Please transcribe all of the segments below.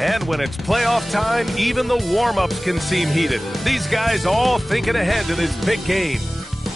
And when it's playoff time, even the warm-ups can seem heated. These guys all thinking ahead to this big game.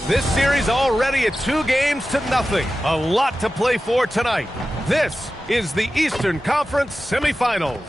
This series already at 2-0. A lot to play for tonight. This is the Eastern Conference Semifinals.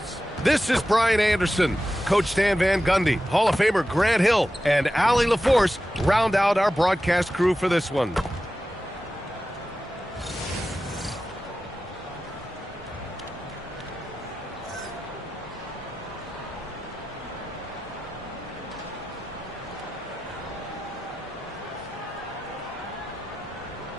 This is Brian Anderson. Coach Stan Van Gundy, Hall of Famer Grant Hill, and Allie LaForce round out our broadcast crew for this one.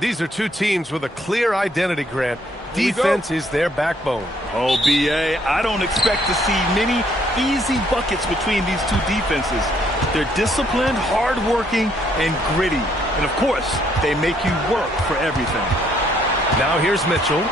These are two teams with a clear identity, Grant. Defense is their backbone. Oh, B.A., I don't expect to see many easy buckets between these two defenses. They're disciplined, hardworking, and gritty. And, of course, they make you work for everything. Now here's Mitchell.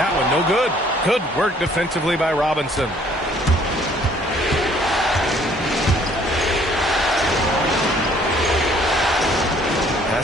That one no good. Good work defensively by Robinson.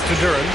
To Duran.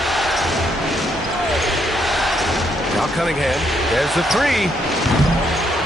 Now Cunningham. There's the three.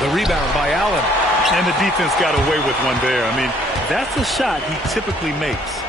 The rebound by Allen. And the defense got away with one there. I mean, that's a shot he typically makes.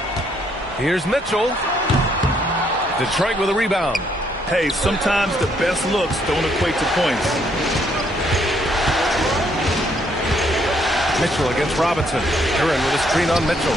Here's Mitchell. Detroit with a rebound. Hey, sometimes the best looks don't equate to points. Mitchell against Robinson. Duran with a screen on Mitchell.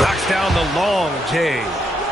Knocks down the long J.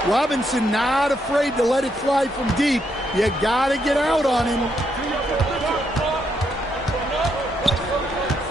Robinson not afraid to let it fly from deep. You got to get out on him.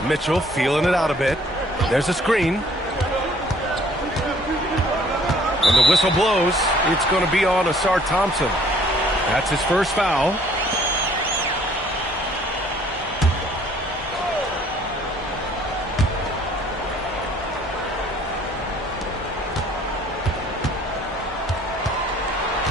Mitchell feeling it out a bit. There's a screen. And the whistle blows. It's going to be on Asar Thompson. That's his first foul.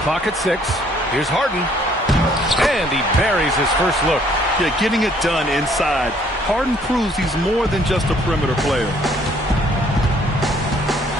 Clock at 6. Here's Harden. And he buries his first look. Yeah, getting it done inside. Harden proves he's more than just a perimeter player.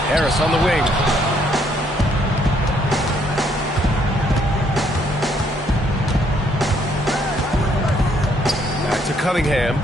Harris on the wing. Back to Cunningham.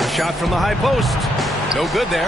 A shot from the high post. No good there.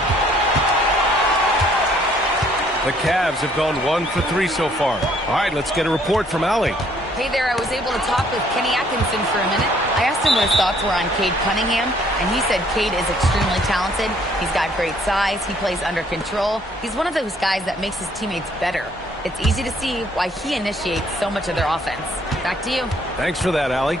The Cavs have gone 1 for 3 so far. All right, let's get a report from Allie. Hey there, I was able to talk with Kenny Atkinson for a minute. I asked him what his thoughts were on Cade Cunningham, and he said Cade is extremely talented. He's got great size. He plays under control. He's one of those guys that makes his teammates better. It's easy to see why he initiates so much of their offense. Back to you. Thanks for that, Allie.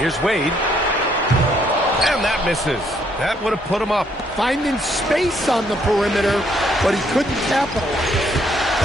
Here's Wade. And that misses. That would have put him up. Finding space on the perimeter, but he couldn't capitalize.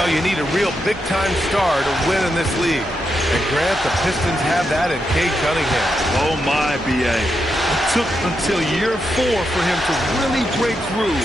Oh, you need a real big-time star to win in this league. And Grant, the Pistons have that in Cade Cunningham. Oh, my, B.A. It took until year 4 for him to really break through.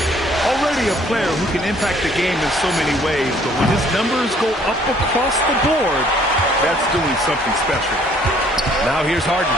Already a player who can impact the game in so many ways, but when his numbers go up across the board, that's doing something special. Now here's Harden.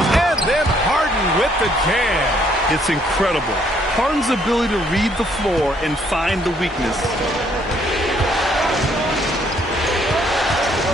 And then Harden with the jam. It's incredible. Harden's ability to read the floor and find the weakness.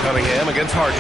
Cunningham against Harden.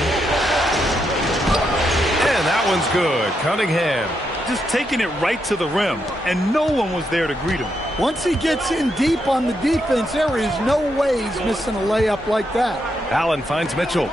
And that one's good. Cunningham. Just taking it right to the rim, and no one was there to greet him. Once he gets in deep on the defense, there is no way he's missing a layup like that. Allen finds Mitchell.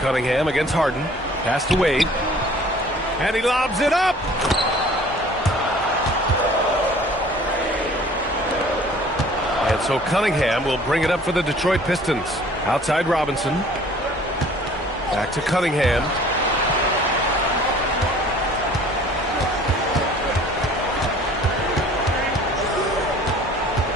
Cunningham against Harden. Pass to Wade. And he lobs it up. And so Cunningham will bring it up for the Detroit Pistons. Outside Robinson. Back to Cunningham.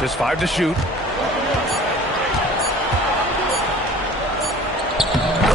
Just 5 to shoot.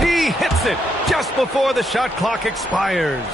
He hits it just before the shot clock expires.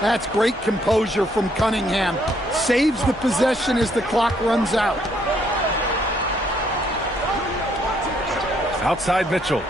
That's great composure from Cunningham. Saves the possession as the clock runs out. Outside Mitchell.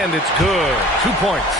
And it's good. 2 points.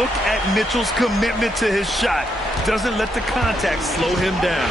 Look at Mitchell's commitment to his shot. Doesn't let the contact slow him down.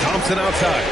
Thompson outside.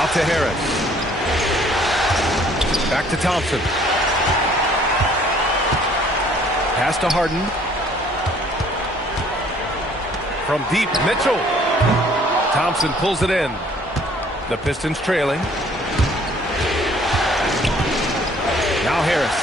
Out to Harris. Back to Thompson. Pass to Harden. From deep, Mitchell. Thompson pulls it in. The Pistons trailing. Now Harris.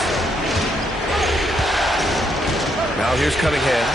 Now here's Cunningham.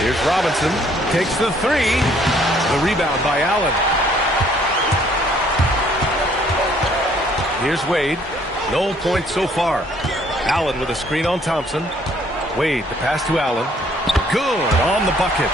Here's Robinson. Takes the three. The rebound by Allen. Here's Wade. No points so far. Allen with a screen on Thompson. Wade, the pass to Allen. Good on the bucket.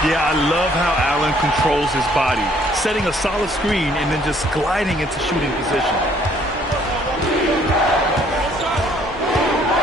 Yeah, I love how Allen controls his body, setting a solid screen and then just gliding into shooting position.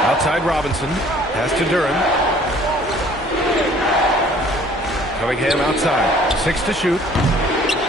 Outside Robinson. Pass to Duren. Cunningham outside. 6 to shoot.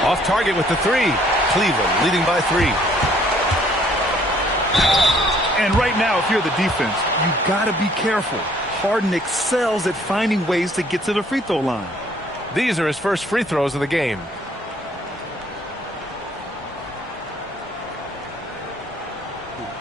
Off target with the three. Cleveland leading by 3. And right now, if you're the defense, you got to be careful. Harden excels at finding ways to get to the free throw line. These are his first free throws of the game.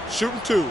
Shooting 2.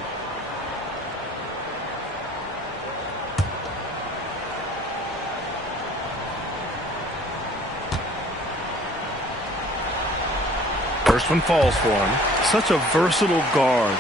First one falls for him. Such a versatile guard.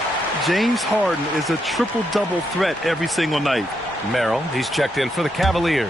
James Harden is a triple-double threat every single night. Merrill, he's checked in for the Cavaliers.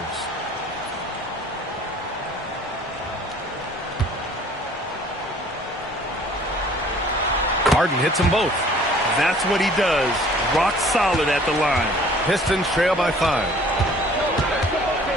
Harden hits them both. That's what he does. Rock solid at the line. Pistons trail by 5.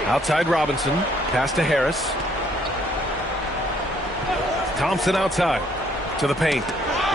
Outside Robinson. Pass to Harris. Thompson outside. To the paint.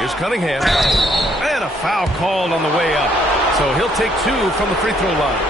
Here's Cunningham. And a foul called on the way up. So he'll take 2 from the free throw line.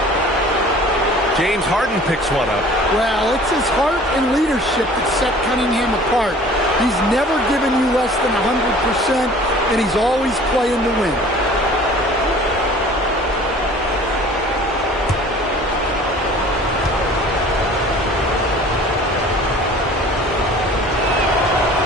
James Harden picks one up. Well, it's his heart and leadership that set Cunningham apart. He's never given you less than 100%, and he's always playing to win.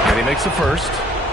And he makes the first.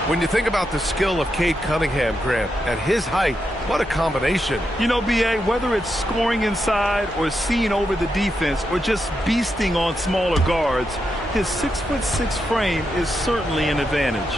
When you think about the skill of Cade Cunningham, Grant, at his height, what a combination. You know, B.A., whether it's scoring inside or seeing over the defense or just beasting on smaller guards, his 6'6" frame is certainly an advantage.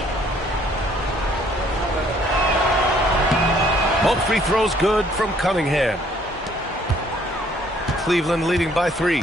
Both free throws good from Cunningham. Cleveland leading by 3.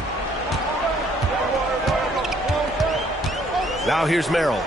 Now here's Merrill.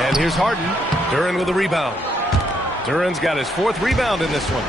And here's Harden. Duren with a rebound. Duren's got his 4th rebound in this one.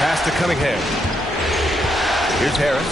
Pass to Cunningham. Here's Harris.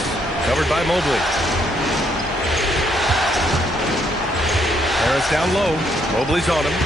Covered by Mobley. Harris down low. Mobley's on him.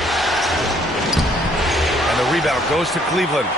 And the rebound goes to Cleveland.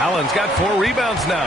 Allen's got 4 rebounds now.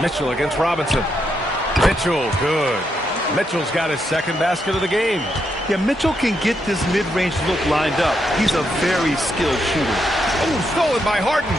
Mitchell against Robinson. Mitchell, good. Mitchell's got his 2nd basket of the game. Yeah, Mitchell can get this mid-range look lined up. He's a very skilled shooter. Oh, stolen by Harden.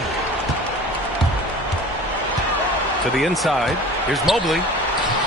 To the inside. Here's Mobley.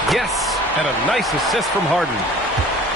Yes, and a nice assist from Harden.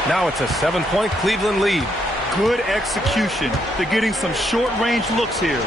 Now it's a 7-point Cleveland lead. Good execution. They're getting some short-range looks here.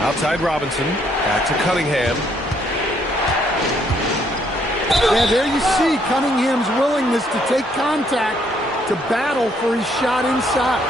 Outside Robinson. Back to Cunningham. Yeah, there you see Cunningham's willingness to take contact, to battle for his shot inside.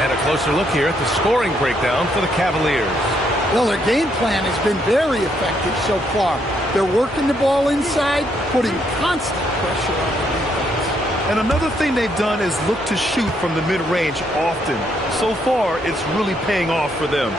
And a closer look here at the scoring breakdown for the Cavaliers. Well, their game plan has been very effective so far. They're working the ball inside, putting constant pressure on the defense. And another thing they've done is look to shoot from the mid-range often. So far, it's really paying off for them.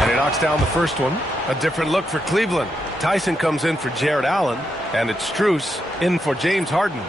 And he knocks down the first one. A different look for Cleveland. Tyson comes in for Jared Allen, and it's Strus in for James Harden.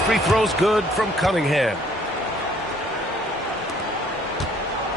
Both free throws good from Cunningham.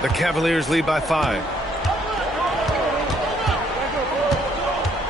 The Cavaliers lead by 5.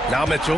Now Mitchell.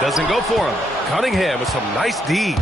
Doesn't go for him. Cunningham with some nice D.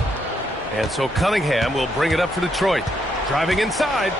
And so Cunningham will bring it up for Detroit. Driving inside.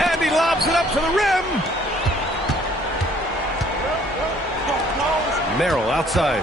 And he lobs it up to the rim. Merrill outside.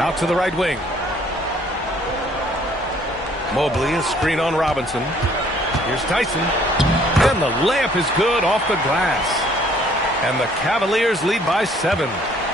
Out to the right wing. Mobley, a screen on Robinson. Here's Tyson. And the layup is good off the glass. And the Cavaliers lead by 7.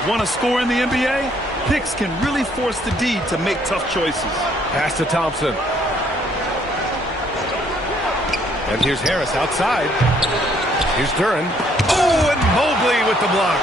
Want to score in the NBA? Picks can really force the D to make tough choices. Pass to Thompson. And here's Harris outside. Here's Duran. Oh, and Mobley with the block.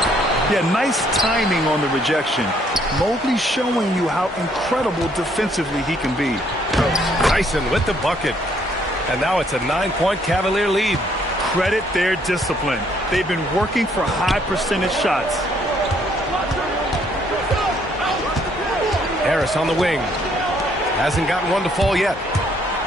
Yeah, nice timing on the rejection. Mobley showing you how incredible defensively he can be. Tyson with the bucket. And now it's a 9-point Cavalier lead. Credit their discipline. They've been working for high percentage shots. Harris on the wing. Hasn't gotten one to fall yet.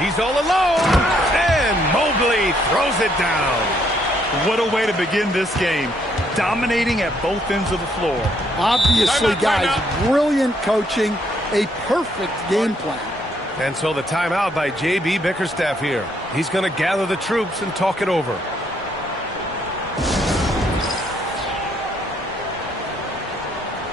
He's all alone. And Mobley throws it down. What a way to begin this game. Dominating at both ends of the floor. Obviously, guys, brilliant coaching. A perfect game plan. And so the timeout by J.B. Bickerstaff here. He's going to gather the troops and talk it over.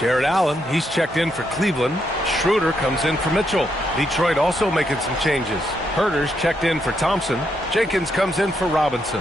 Jared Allen, he's checked in for Cleveland. Schroeder comes in for Mitchell. Detroit also making some changes. Herter's checked in for Thompson. Jenkins comes in for Robinson.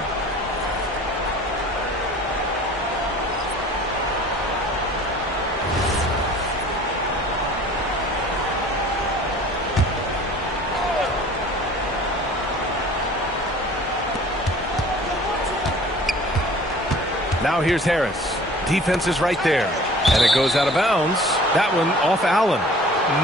Now here's Harris. Defense is right there. And it goes out of bounds. That one off Allen.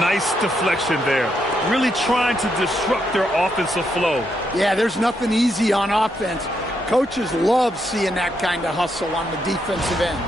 Nice deflection there. Really trying to disrupt their offensive flow. Yeah, there's nothing easy on offense. Coaches love seeing that kind of hustle on the defensive end.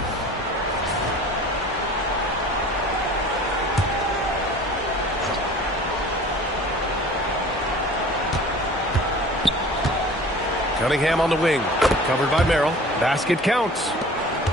Cunningham on the wing. Covered by Merrill. Basket counts.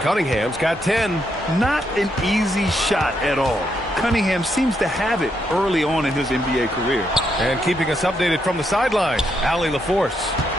Cunningham's got 10. Not an easy shot at all. Cunningham seems to have it early on in his NBA career. And keeping us updated from the sideline, Allie LaForce.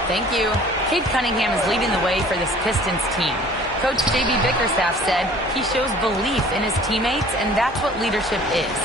Thank you. Cade Cunningham is leading the way for this Pistons team. Coach J.B. Bickerstaff said he shows belief in his teammates, and that's what leadership is.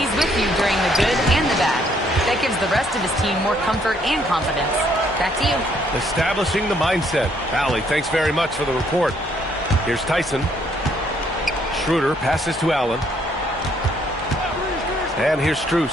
He's with you during the good and the bad. That gives the rest of his team more comfort and confidence. Back to you. Establishing the mindset. Allie, thanks very much for the report. Here's Tyson. Schroeder passes to Allen. And here's Strus.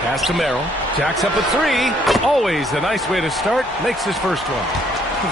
Pass to Merrill. Jacks up a three. Always a nice way to start. Makes his first one.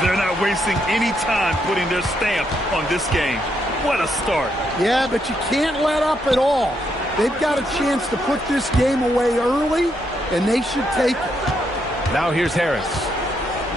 They're not wasting any time putting their stamp on this game. What a start. Yeah, but you can't let up at all. They've got a chance to put this game away early, and they should take it. Now here's Harris.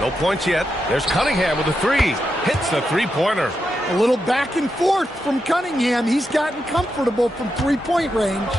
No points yet. There's Cunningham with a three. Hits the three-pointer. A little back and forth from Cunningham. He's gotten comfortable from three-point range.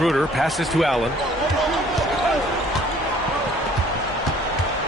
Schroeder passes to Allen.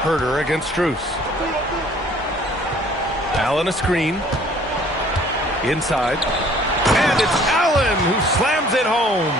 Herder against Strus. Allen a screen. Inside. And it's Allen who slams it home.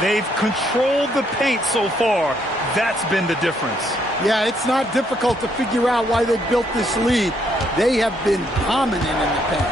They've controlled the paint so far. That's been the difference. Yeah, it's not difficult to figure out why they built this lead. They have been dominant in the paint.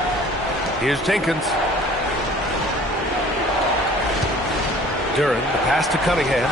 Here's Jenkins. Duran, the pass to Cunningham.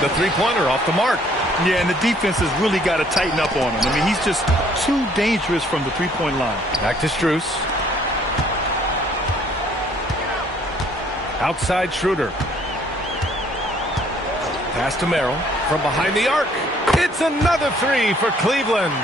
The three-pointer off the mark. Yeah, and the defense has really got to tighten up on him. I mean, he's just too dangerous from the three-point line. Back to Strus. Outside Schroeder. Pass to Merrill from behind the arc. It's another three for Cleveland.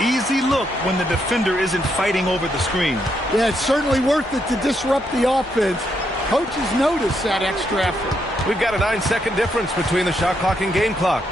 Easy look when the defender isn't fighting over the screen. Yeah, it's certainly worth it to disrupt the offense. Coaches notice that extra effort. We've got a 9-second difference between the shot clock and game clock.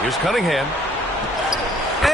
Here's Cunningham.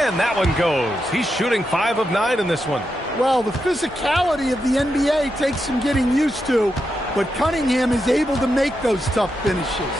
And that one goes. He's shooting 5 of 9 in this one. Well, the physicality of the NBA takes some getting used to, but Cunningham is able to make those tough finishes.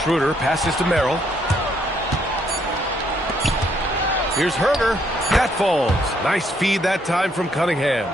Schroeder passes to Merrill. Here's Herder. That falls. Nice feed that time from Cunningham.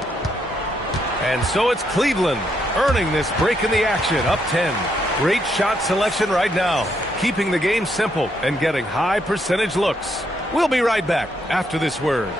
And so it's Cleveland earning this break in the action, up 10. Great shot selection right now, keeping the game simple and getting high percentage looks. We'll be right back after this word.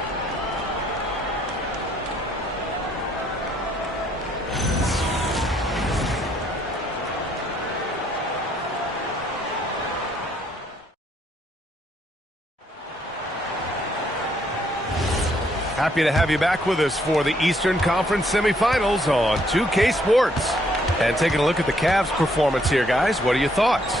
Happy to have you back with us for the Eastern Conference Semifinals on 2K Sports. And taking a look at the Cavs' performance here, guys. What are your thoughts?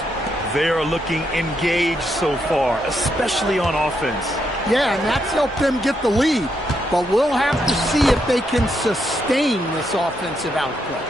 They are looking engaged so far, especially on offense. Yeah, and that's helped them get the lead. But we'll have to see if they can sustain this offensive output.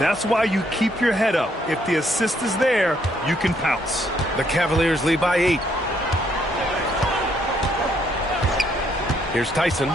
That's why you keep your head up. If the assist is there, you can pounce. The Cavaliers lead by 8. Here's Tyson.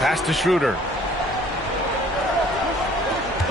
Pass to Schroeder.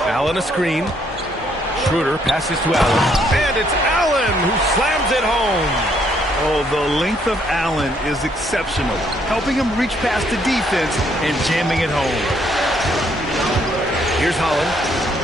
Allen a screen. Schroeder passes to Allen. And it's Allen who slams it home. Oh, the length of Allen is exceptional. Helping him reach past the defense and jamming it home. Here's Holland.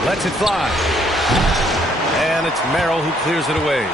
Lets it fly. And it's Merrill who clears it away.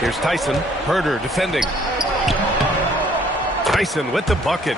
Here's Tyson. Herder defending. Tyson with the bucket.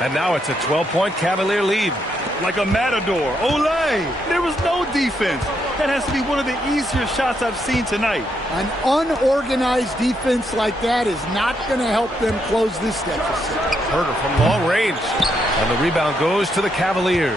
And now it's a 12-point Cavalier lead. Like a matador. Olay! There was no defense. That has to be one of the easier shots I've seen tonight. An unorganized defense like that is not going to help them close this deficit. Herder from long range. And the rebound goes to the Cavaliers.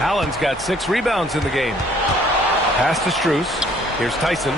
Allen's got 6 rebounds in the game. Pass to Strus. Here's Tyson.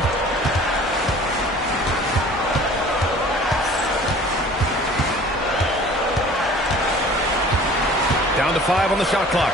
Down to 5 on the shot clock.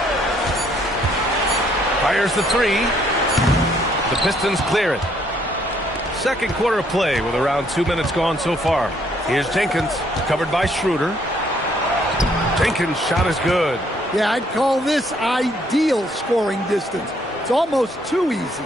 Fires the 3. The Pistons clear it. Second quarter of play with around 2 minutes gone so far. Here's Jenkins, covered by Schroeder. Jenkins' shot is good. Yeah, I'd call this ideal scoring distance. It's almost too easy.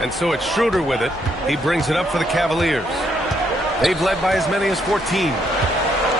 And so it's Schroeder with it. He brings it up for the Cavaliers. They've led by as many as 14.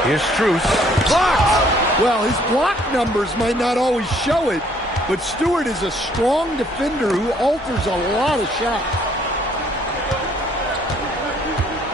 Here's Strus. Blocked! Well, his block numbers might not always show it, but Stewart is a strong defender who alters a lot of shots.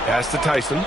Pass to Tyson.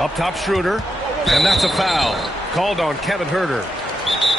Up top, Schroeder. And that's a foul. Called on Kevin Herder.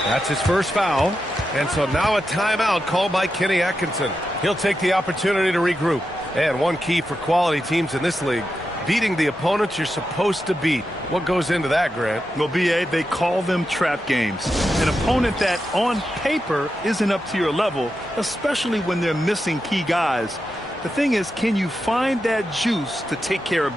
That's his first foul. And so now a timeout called by Kenny Atkinson. He'll take the opportunity to regroup. And one key for quality teams in this league, beating the opponents you're supposed to beat. What goes into that, Grant? Well, B.A., they call them trap games. An opponent that, on paper, isn't up to your level, especially when they're missing key guys. The thing is, can you find that juice to take care of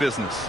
business?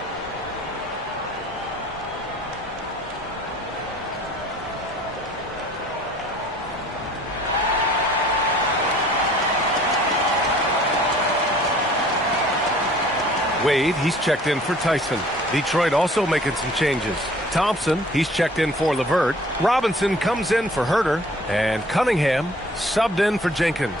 Wade, he's checked in for Tyson. Detroit also making some changes. Thompson, he's checked in for LeVert. Robinson comes in for Herter. And Cunningham subbed in for Jenkins.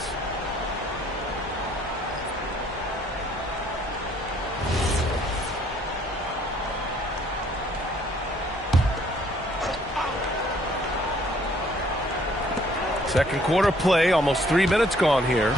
Second quarter play, almost 3 minutes gone here.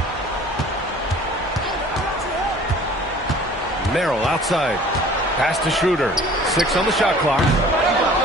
Merrill outside. Pass to Schroeder. 6 on the shot clock.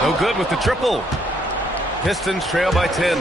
No good with the triple. Pistons trail by 10.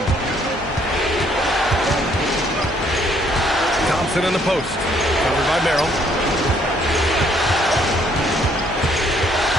Thompson in the post. Covered by Merrill.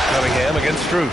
Cunningham against Strus.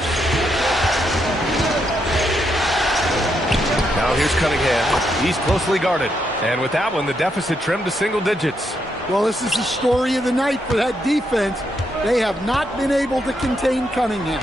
Now here's Cunningham. He's closely guarded. And with that one, the deficit trimmed to single digits. Well, this is the story of the night for that defense. They have not been able to contain Cunningham.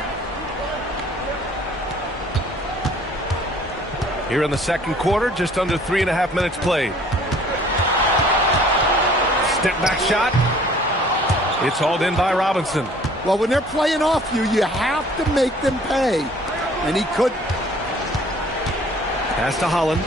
Here in the second quarter, just under 3.5 minutes played. Step back shot. It's hauled in by Robinson. Well, when they're playing off you, you have to make them pay. And he couldn't. Pass to Holland.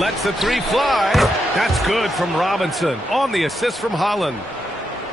Lets the three fly. That's good from Robinson on the assist from Holland.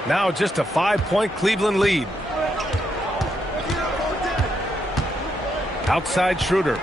Now just a 5-point Cleveland lead. Outside Schroeder.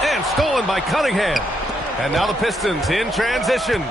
And stolen by Cunningham. And now the Pistons in transition.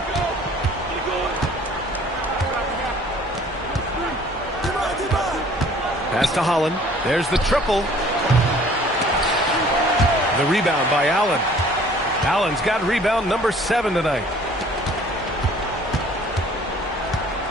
Pass to Holland. There's the triple. The rebound by Allen. Allen's got rebound number 7 tonight.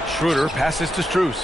Schroeder passes to Strus.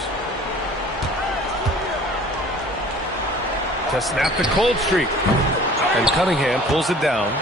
To snap the cold streak. And Cunningham pulls it down.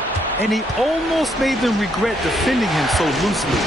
And he almost made them regret defending him so loosely.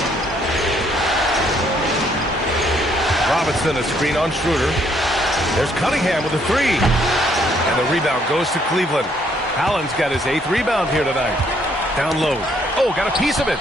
Robinson a screen on Schroeder. There's Cunningham with a 3. And the rebound goes to Cleveland. Allen's got his 8th rebound here tonight. Down low. Oh, got a piece of it.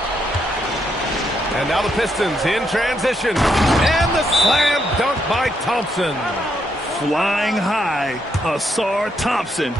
And now the Pistons in transition. And the slam dunk by Thompson. Flying high, Asar Thompson.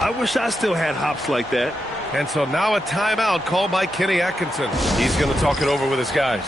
I wish I still had hops like that. And so now a timeout called by Kenny Atkinson. He's going to talk it over with his guys.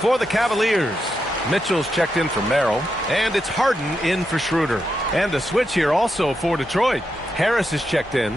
For the Cavaliers, Mitchell's checked in for Merrill, and it's Harden in for Schroeder. And a switch here also for Detroit. Harris is checked in.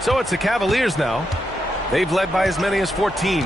So it's the Cavaliers now. They've led by as many as 14.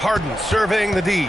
Harden surveying the D.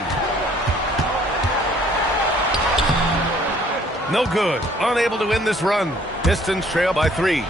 No good. Unable to win this run. Pistons trail by 3.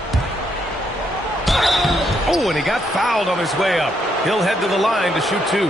Oh, and he got fouled on his way up. He'll head to the line to shoot 2.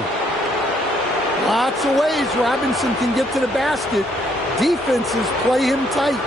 Lots of ways Robinson can get to the basket. Defenses play him tight.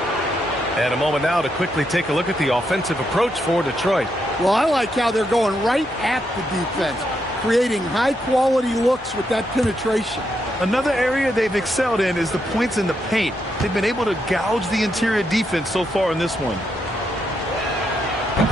And a moment now to quickly take a look at the offensive approach for Detroit. Well, I like how they're going right at the defense, creating high-quality looks with that penetration. Another area they've excelled in is the points in the paint. They've been able to gouge the interior defense so far in this one.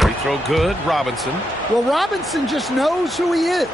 Free throw good, Robinson. Well, Robinson just knows who he is,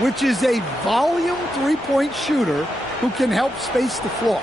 which is a volume three-point shooter who can help space the floor.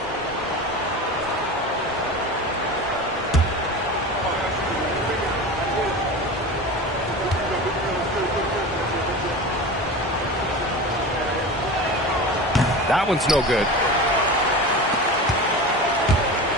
That one's no good.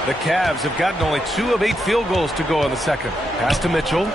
The Cavs have gotten only 2 of 8 field goals to go in the second. Pass to Mitchell.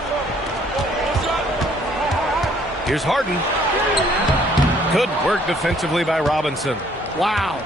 Here's Harden. Good work defensively by Robinson. Wow.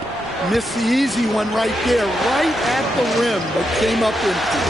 Missed the easy one right there, right at the rim, but came up empty.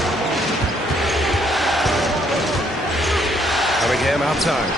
Cunningham outside.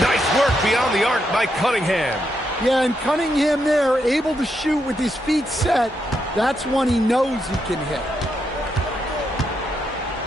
Nice work beyond the arc by Cunningham. Yeah, and Cunningham there, able to shoot with his feet set. That's one he knows he can hit.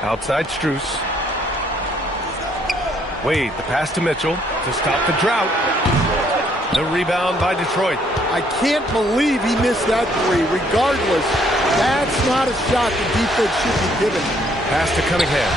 Outside Strus. Wade, the pass to Mitchell to stop the drought. The rebound by Detroit. I can't believe he missed that three. Regardless, that's not a shot the defense should be giving. Pass to Cunningham.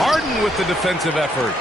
Harden with the defensive effort.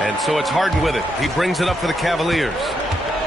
And so it's Harden with it. He brings it up for the Cavaliers.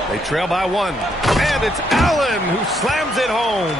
They trail by 1. And it's Allen who slams it home.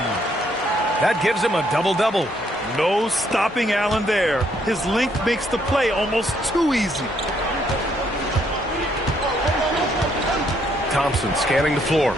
That gives him a double-double. No stopping Allen there. His length makes the play almost too easy. Thompson scanning the floor.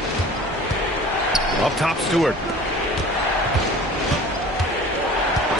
Up top, Stewart.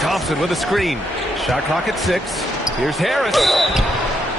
Thompson with a screen. Shot clock at 6. Here's Harris.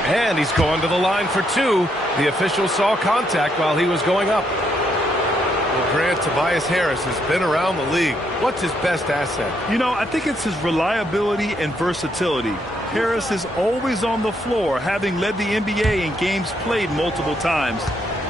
And he's going to the line for 2. The official saw contact while he was going up. Well, Grant, Tobias Harris has been around the league. What's his best asset? You know, I think it's his reliability and versatility. Harris is always on the floor, having led the NBA in games played multiple times.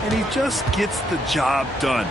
And he just gets the job done.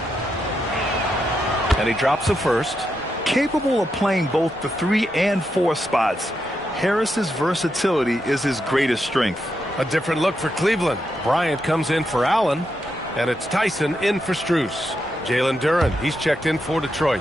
And he drops the first. Capable of playing both the 3 and 4 spots, Harris's versatility is his greatest strength. A different look for Cleveland. Bryant comes in for Allen, and it's Tyson in for Strus. Jalen Duren, he's checked in for Detroit.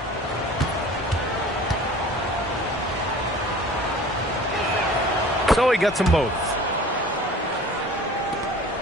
So he gets them both.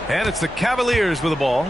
And it's the Cavaliers with the ball.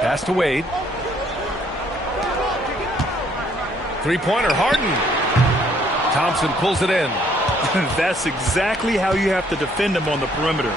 Pass to Wade. Three-pointer, Harden. Thompson pulls it in. That's exactly how you have to defend him on the perimeter.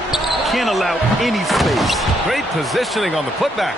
Can't allow any space. Great positioning on the putback.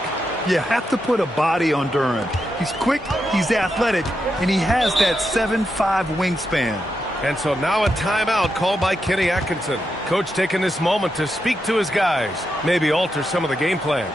You have to put a body on Duren. He's quick, he's athletic, and he has that 7'5" wingspan. And so now a timeout called by Kenny Atkinson. Coach taking this moment to speak to his guys, maybe alter some of the game plan.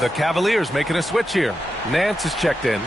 The Cavaliers making a switch here. Nance is checked in.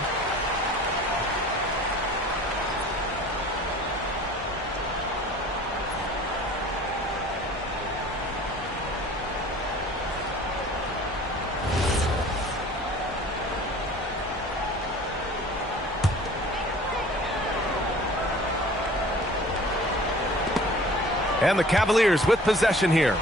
And the Cavaliers with possession here.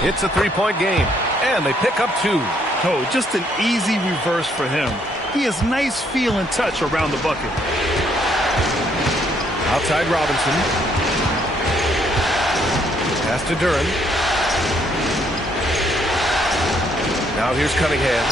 It's a three-point game, and they pick up 2. Oh, just an easy reverse for him. He has nice feel and touch around the bucket. Outside Robinson. Pass to Duren. Now here's Cunningham.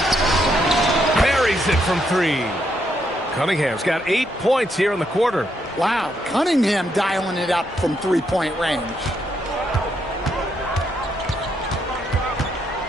Buries it from 3. Cunningham's got 8 points here in the quarter. Wow, Cunningham dialing it up from three-point range.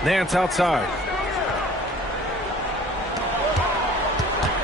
Nance outside.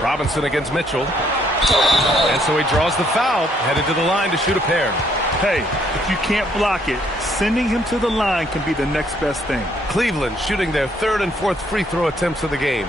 Robinson against Mitchell. And so he draws the foul, headed to the line to shoot a pair. Hey, if you can't block it, sending him to the line can be the next best thing. Cleveland shooting their 3rd and 4th free throw attempts of the game.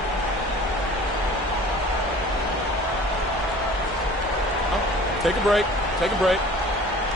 Take a break. Take a break.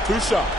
2 shots.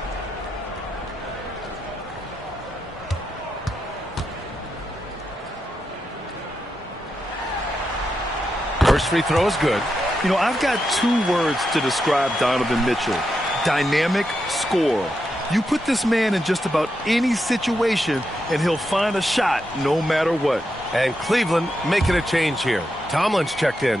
First free throw is good. You know, I've got 2 words to describe Donovan Mitchell. Dynamic scorer. You put this man in just about any situation, and he'll find a shot no matter what. And Cleveland making a change here. Tomlin's checked in.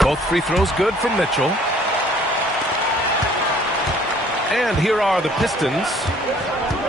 Both free throws good from Mitchell. And here are the Pistons.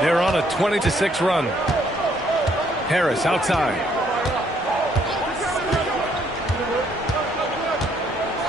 They're on a 20-6 run. Harris outside.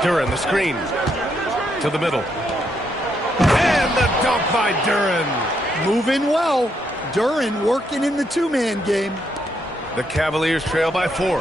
Duren the screen. To the middle. And the dunk by Duren. Moving well. Duren working in the 2-man game. The Cavaliers trail by 4.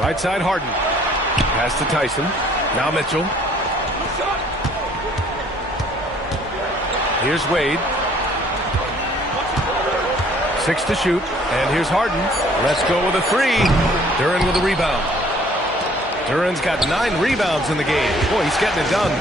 Right side Harden. Pass to Tyson. Now Mitchell. Here's Wade. 6 to shoot. And here's Harden. Let's go with a 3. Duren with a rebound. Duren's got 9 rebounds in the game. Boy, he's getting it done.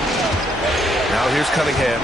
Now here's Cunningham.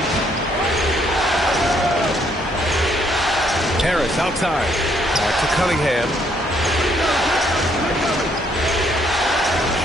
Harris outside. Back to Cunningham.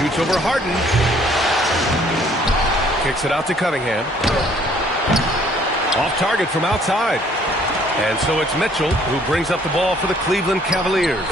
Shoots over Harden. Kicks it out to Cunningham. Off target from outside. And so it's Mitchell who brings up the ball for the Cleveland Cavaliers.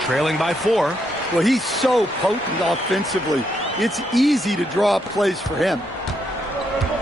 Trailing by 4. Well, he's so potent offensively. It's easy to draw up plays for him.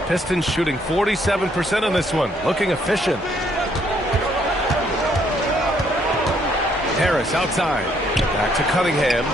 Pistons shooting 47% on this one. Looking efficient. Harris outside. Back to Cunningham.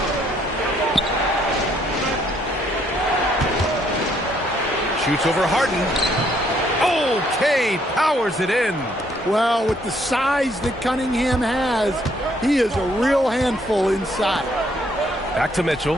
Shoots over Harden. Okay, powers it in. Well, with the size that Cunningham has, he is a real handful inside. Back to Mitchell.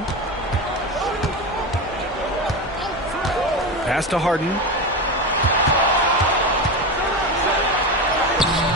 Pass to Harden.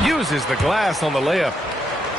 Uses the glass on the layup.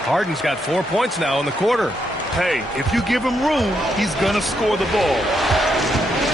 Harden's got 4 points now in the quarter. Hey, if you give him room, he's going to score the ball.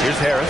Here's Harris.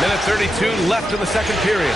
Minute 32 left in the second period.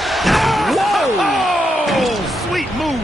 Whoa! Oh, sweet move.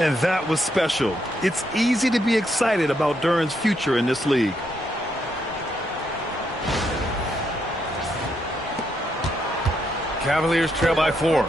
And that was special. It's easy to be excited about Duren's future in this league. Cavaliers trail by 4.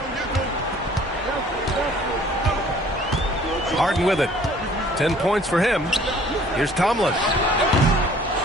Harden with it. 10 points for him. Here's Tomlin.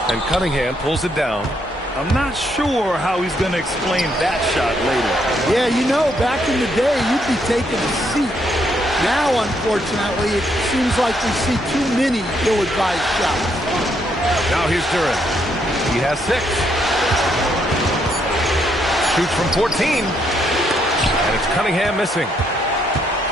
And Cunningham pulls it down. I'm not sure how he's going to explain that shot later. Yeah, you know, back in the day, you'd be taking a seat. Now, unfortunately, it seems like we see too many ill-advised shots. Now here's Duren. He has 6. Shoots from 14. And it's Cunningham missing.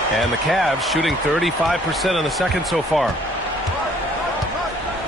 And the Cavs shooting 35% in the second so far.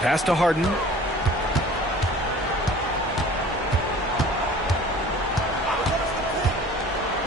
Pass to Harden.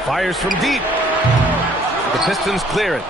Fires from deep. The Pistons clear it.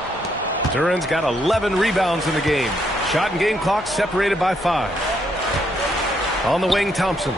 Duren's got 11 rebounds in the game. Shot and game clock separated by 5. On the wing, Thompson.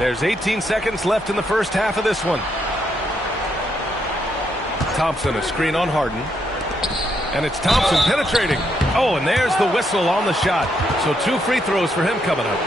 There's 18 seconds left in the first half of this one. Thompson, a screen on Harden. And it's Thompson penetrating. Oh, and there's the whistle on the shot. So 2 free throws for him coming up.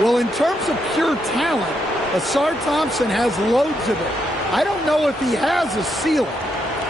Well, in terms of pure talent, Asar Thompson has loads of it. I don't know if he has a ceiling.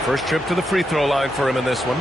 First trip to the free throw line for him in this one.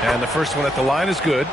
And the first one at the line is good.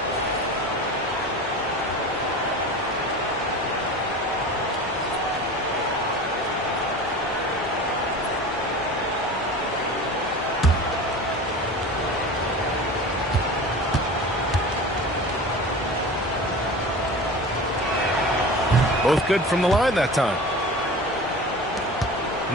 Both good from the line that time.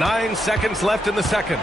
9 seconds left in the second.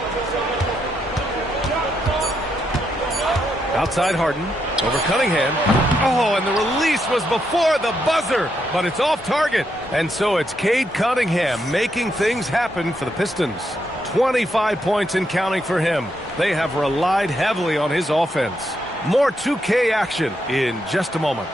Outside Harden, over Cunningham. Oh, and the release was before the buzzer, but it's off target. And so it's Cade Cunningham making things happen for the Pistons. 25 points and counting for him. They have relied heavily on his offense. More 2K action in just a moment.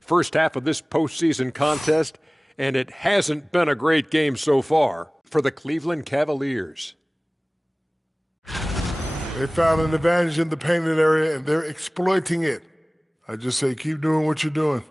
First half of this postseason contest, and it hasn't been a great game so far for the Cleveland Cavaliers. They found an advantage in the painted area, and they're exploiting it. I just say keep doing what you're doing.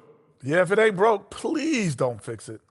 Yeah, if it ain't broke, please don't fix it.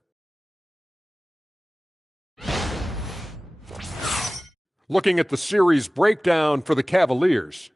Looking at the series breakdown for the Cavaliers,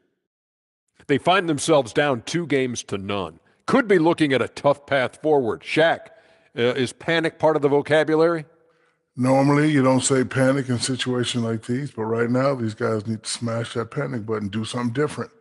they find themselves down 2-0. Could be looking at a tough path forward. Shaq, is panic part of the vocabulary? Normally, you don't say panic in situations like these, but right now, these guys need to smash that panic button, do something different.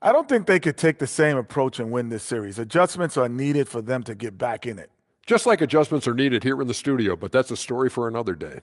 I don't think they could take the same approach and win this series. Adjustments are needed for them to get back in it. Just like adjustments are needed here in the studio, but that's a story for another day.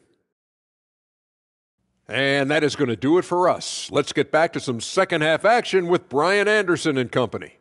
And that is going to do it for us. Let's get back to some second half action with Brian Anderson and company.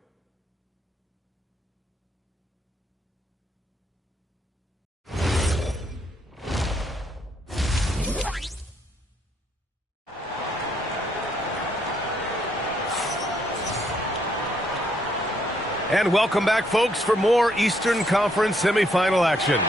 And welcome back, folks, for more Eastern Conference semifinal action.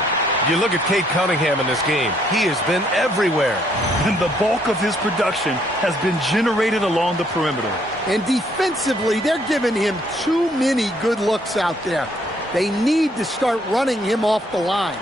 You look at Cade Cunningham in this game. He has been everywhere. And the bulk of his production has been generated along the perimeter. And defensively, they're giving him too many good looks out there. They need to start running him off the line.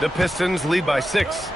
The Pistons lead by 6.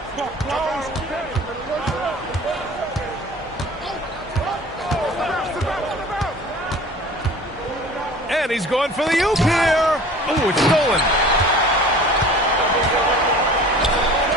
And he's going for the oop here. Oh, it's stolen.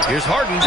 Here's Harden.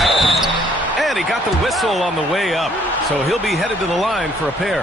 And he got the whistle on the way up. So he'll be headed to the line for a pair.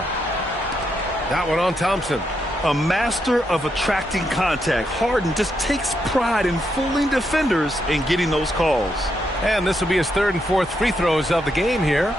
That one on Thompson. A master of attracting contact. Harden just takes pride in fooling defenders and getting those calls. And this will be his 3rd and 4th free throws of the game here.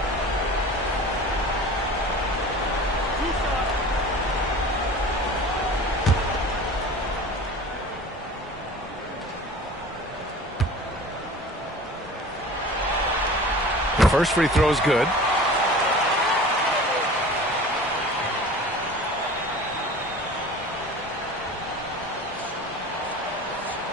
The first free throw is good.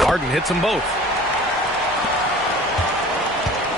Harden hits them both.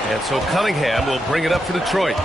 And so Cunningham will bring it up for Detroit.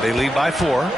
They lead by 4.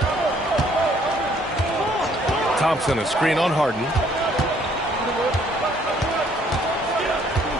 Thompson, a screen on Harden.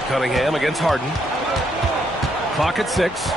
Cunningham against Harden. Clock at 6.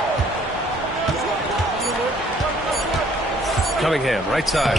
Cunningham, right side.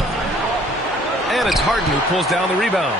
And it's Harden who pulls down the rebound.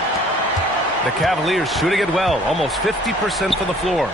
The Cavaliers shooting it well, almost 50% from the floor.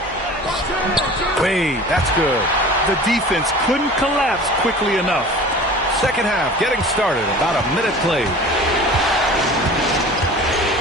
Wade, that's good. The defense couldn't collapse quickly enough. Second half getting started, about a minute played.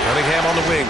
Cunningham on the wing.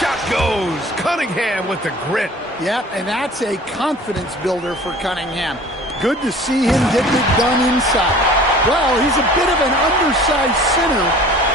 Shot goes. Cunningham with the grit. Yep, and that's a confidence builder for Cunningham. Good to see him getting it done inside. Well, he's a bit of an undersized center.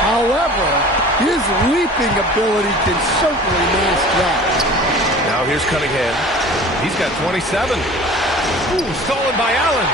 However, his leaping ability can certainly mask that. Now here's Cunningham. He's got 27. Ooh, stolen by Allen.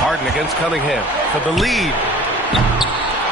Harden against Cunningham for the lead.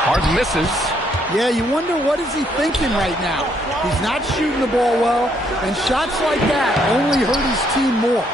Harden misses. Yeah, you wonder what is he thinking right now. He's not shooting the ball well, and shots like that only hurt his team more.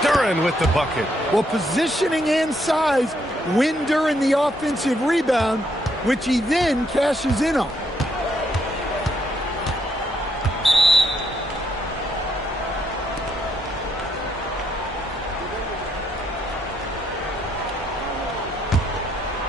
Duren with the bucket. Well, positioning and size win Duren the offensive rebound, which he then cashes in on.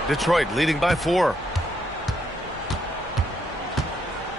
Detroit leading by 4.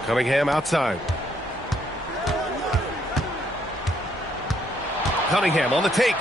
Cunningham outside. Cunningham on the take.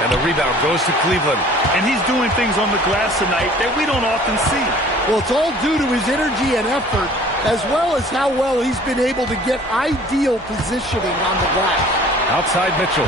And the rebound goes to Cleveland. And he's doing things on the glass tonight that we don't often see. Well, it's all due to his energy and effort, as well as how well he's been able to get ideal positioning on the glass. Outside Mitchell.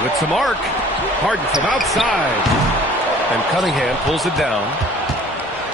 With some arc. Harden from outside. And Cunningham pulls it down.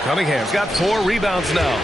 Cunningham's got 4 rebounds now.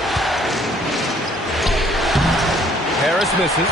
Harris misses.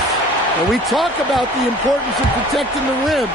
Well, we talk about the importance of protecting the rim.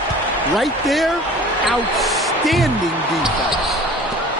Right there, outstanding defense.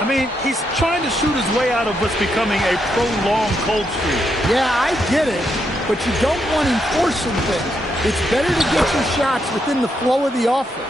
I mean, he's trying to shoot his way out of what's becoming a prolonged cold streak. Yeah, I get it, but you don't want him forcing things. It's better to get your shots within the flow of the offense.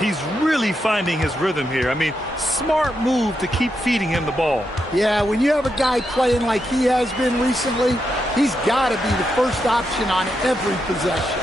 He's really finding his rhythm here. I mean, smart move to keep feeding him the ball. Yeah, when you have a guy playing like he has been recently, he's got to be the first option on every possession.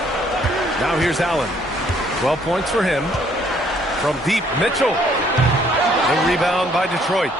Now here's Allen. 12 points for him. From deep, Mitchell. The rebound by Detroit.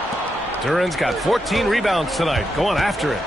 Duren's got 14 rebounds tonight, going after it.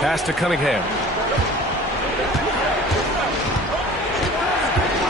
Pass to Cunningham.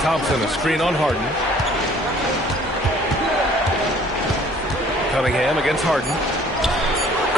Thompson, a screen on Harden. Cunningham against Harden.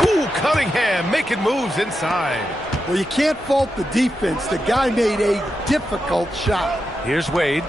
Ooh, Cunningham making moves inside. Well, you can't fault the defense. The guy made a difficult shot. Here's Wade.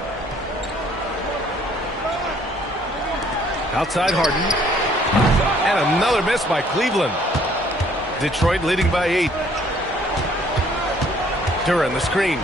Outside Harden. And another miss by Cleveland. Detroit leading by 8. Duren, the screen.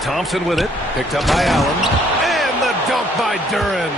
Thompson with it. Picked up by Allen. And the dunk by Duren.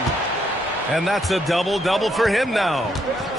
And that's a double-double for him now.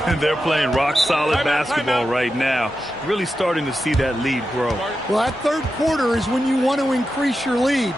And they're playing rock-solid basketball right now. Really starting to see that lead grow. Well, that third quarter is when you want to increase your lead.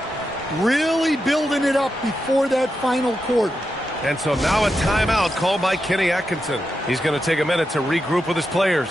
Really building it up before that final quarter. And so now a timeout called by Kenny Atkinson. He's going to take a minute to regroup with his players.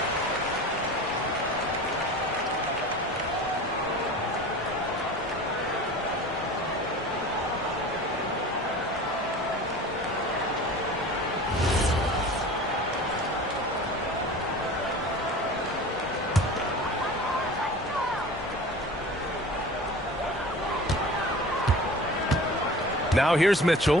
Now here's Mitchell.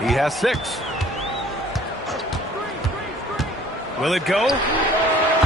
He has 6. Will it go?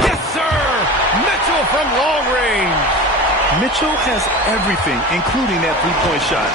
Yes, sir! Mitchell from long range. Mitchell has everything, including that three-point shot.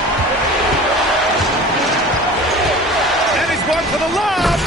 And he's going for the lob.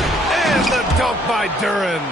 And the dunk by Duren.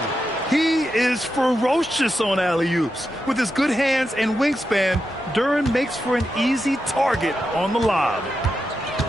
He is ferocious on alley-oops. With his good hands and wingspan, Duren makes for an easy target on the lob.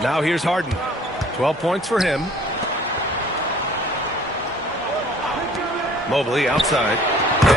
Now here's Harden. 12 points for him. Mobley outside.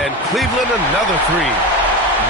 And Cleveland another 3.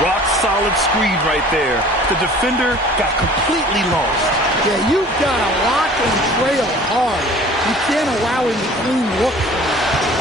Rock solid screen right there. The defender got completely lost. Yeah, you've got to lock and trail hard. You can't allow him to clean look.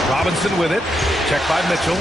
Robinson with it. Check by Mitchell.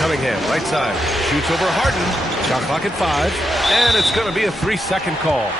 Cunningham, right side. Shoots over Harden. Shot clock at 5. And it's going to be a 3-second call.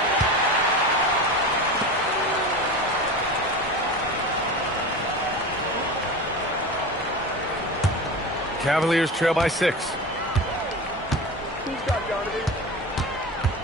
Cavaliers trail by 6.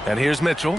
And here's Mitchell.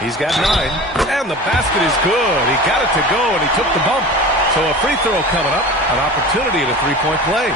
He's got 9. And the basket is good. He got it to go, and he took the bump. So a free throw coming up. An opportunity at a 3-point play.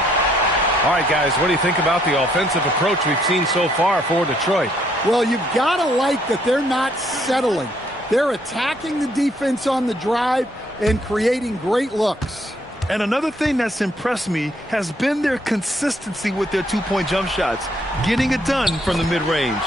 All right, guys, what do you think about the offensive approach we've seen so far for Detroit? Well, you've got to like that they're not settling. They're attacking the defense on the drive and creating great looks. And another thing that's impressed me has been their consistency with their two-point jump shots, getting it done from the mid-range.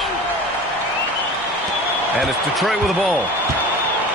And it's Detroit with the ball.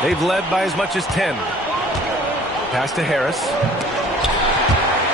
They've led by as much as 10. Pass to Harris.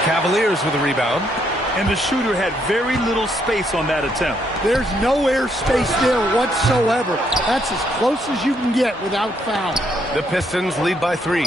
Cavaliers with a rebound. And the shooter had very little space on that attempt. There's no air space there whatsoever. That's as close as you can get without foul. The Pistons lead by 3.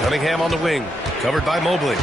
Cunningham on the wing, covered by Mobley.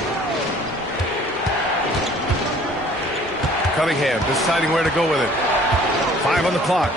Cunningham deciding where to go with it. 5 on the clock.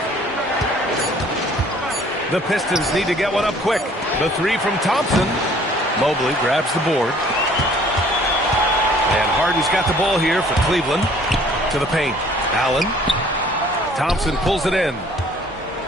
The Pistons need to get one up quick. The 3 from Thompson. Mobley grabs the board. And Harden's got the ball here for Cleveland. To the paint. Allen. Thompson pulls it in.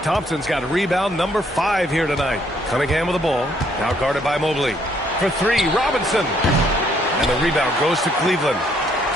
Thompson's got a rebound number 5 here tonight. Cunningham with the ball. Now guarded by Mobley. For 3, Robinson. And the rebound goes to Cleveland.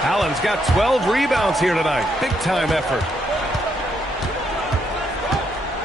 Allen's got 12 rebounds here tonight. Big time effort.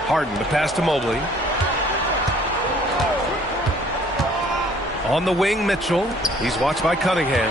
Harden to pass to Mobley. On the wing, Mitchell. He's watched by Cunningham.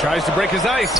Tries to break his ice.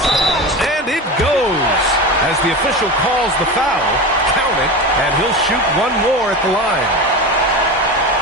And it goes. As the official calls the foul, count it, and he'll shoot one more at the line.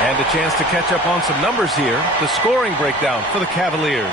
And a chance to catch up on some numbers here. The scoring breakdown for the Cavaliers.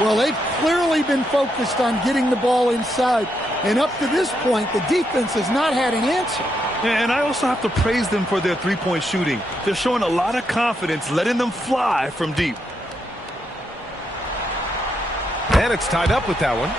Well, they've clearly been focused on getting the ball inside. And up to this point, the defense has not had an answer. And I also have to praise them for their three-point shooting. They're showing a lot of confidence, letting them fly from deep. And it's tied up with that one.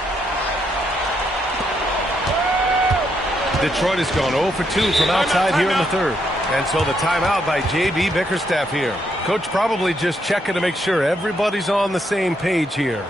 Detroit has gone 0 for 2 from outside here in the third. And so the timeout by J.B. Bickerstaff here. Coach probably just checking to make sure everybody's on the same page here.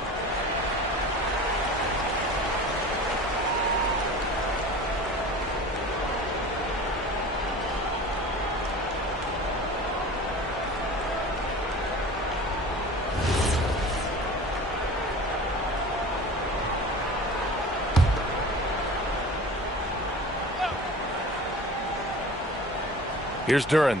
Here's Duren.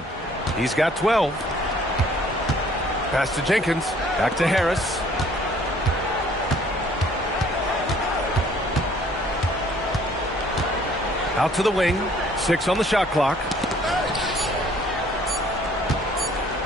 He's got 12. Pass to Jenkins. Back to Harris. Out to the wing. 6 on the shot clock.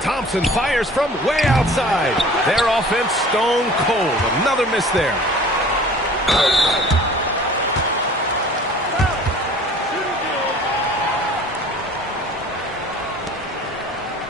Thompson fires from way outside. Their offense stone cold. Another miss there.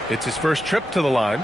It's his first trip to the line.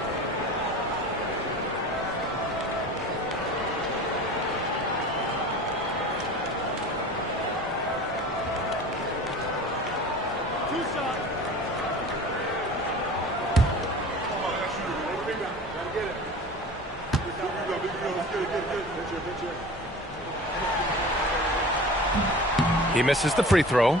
He misses the free throw.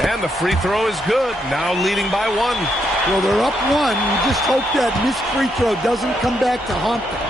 And the free throw is good. Now leading by 1. Well, they're up 1. You just hope that missed free throw doesn't come back to haunt them.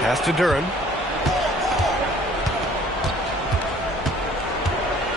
Pass to Duren.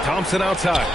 Thompson outside.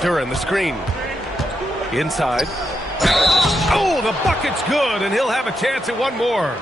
Duren, the screen. Inside. Oh, the bucket's good, and he'll have a chance at one more.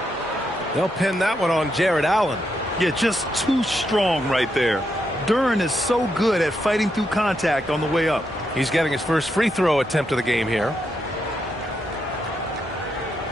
They'll pin that one on Jared Allen. Yeah, just too strong right there. Duren is so good at fighting through contact on the way up. He's getting his first free throw attempt of the game here.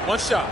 One shot.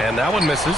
And that one misses.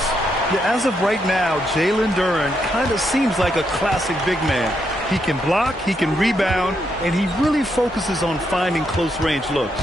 Yeah, as of right now, Jalen Duren kind of seems like a classic big man. He can block, he can rebound, and he really focuses on finding close-range looks.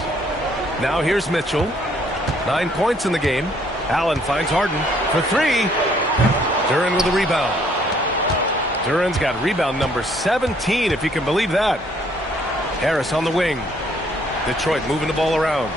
Now here's Mitchell. 9 points in the game. Allen finds Harden for 3. Duren with a rebound. Duren's got rebound number 17, if you can believe that. Harris on the wing. Detroit moving the ball around.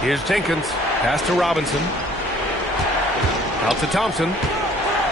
Here's Jenkins. Pass to Robinson. Out to Thompson.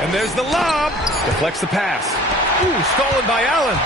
And there's the lob. Deflects the pass. Ooh, stolen by Allen.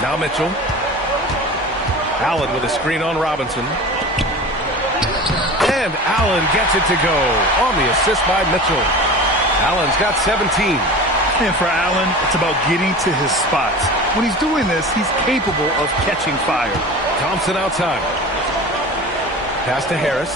Now Mitchell. Allen with a screen on Robinson. And Allen gets it to go on the assist by Mitchell. Allen's got 17. And for Allen, it's about getting to his spots. When he's doing this, he's capable of catching fire. Thompson outside. Pass to Harris.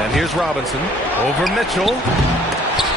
And here's Robinson. Over Mitchell.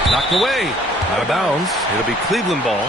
Knocked away. Out of bounds. It'll be Cleveland ball.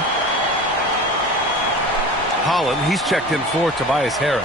Holland, he's checked in for Tobias Harris.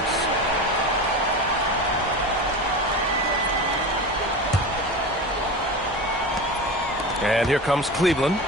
And here comes Cleveland.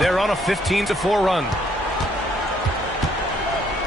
They're on a 15-4 run.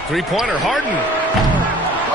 Three-pointer, Harden.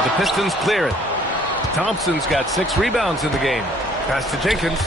The Pistons clear it. Thompson's got 6 rebounds in the game. Pass to Jenkins.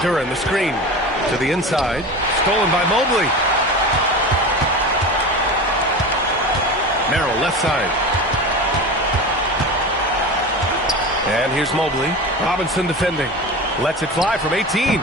Duren, the screen. To the inside. Stolen by Mobley. Merrill, left side. And here's Mobley. Robinson defending. Lets it fly from 18.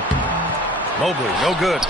Mobley, no good.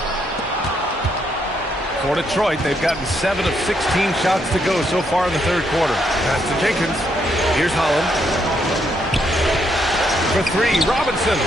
For Detroit, they've gotten 7 of 16 shots to go so far in the third quarter. Pass to Jenkins. Here's Holland. For 3, Robinson.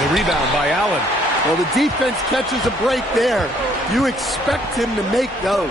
The rebound by Allen. Well, the defense catches a break there. You expect him to make those.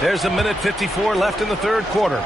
There's 1:54 left in the third quarter.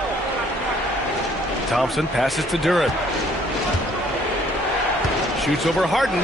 Thompson passes to Duren. Shoots over Harden.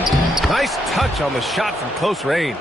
Nice touch on the shot from close range.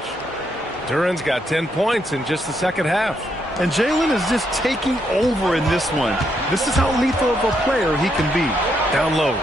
Duren's got 10 points in just the second half. And Jalen is just taking over in this one. This is how lethal of a player he can be. Down low.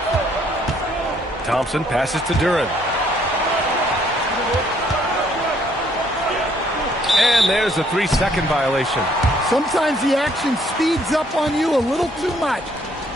Thompson passes to Duren. And there's a 3-second violation. Sometimes the action speeds up on you a little too much.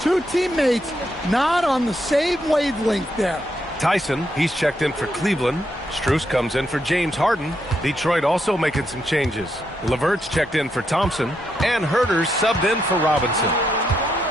Two teammates not on the same wavelength there. Tyson, he's checked in for Cleveland. Strus comes in for James Harden. Detroit also making some changes. LeVert's checked in for Thompson. And Herter's subbed in for Robinson.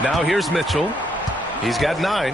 Now here's Mitchell. He's got 9.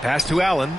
Pass to Allen.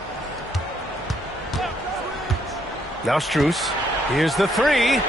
Now Strus. Here's the 3.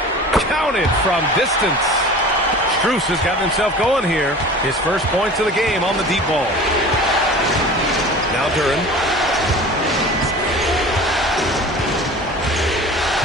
Counted from distance. Strus has gotten himself going here. His first points of the game on the deep ball. Now Duren.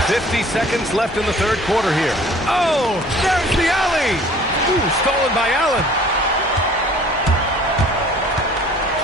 50 seconds left in the third quarter here. Oh, there's the alley. Ooh, stolen by Allen.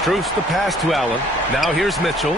Strus the pass to Allen. Now here's Mitchell.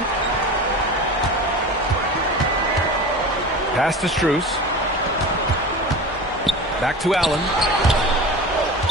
Pass to Strus. Back to Allen.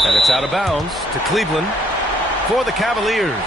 And it's out of bounds to Cleveland for the Cavaliers.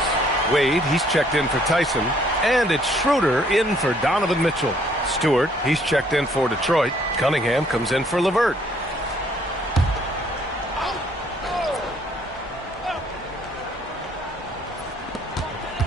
Wade, he's checked in for Tyson. And it's Schroeder in for Donovan Mitchell. Stewart, he's checked in for Detroit. Cunningham comes in for LeVert.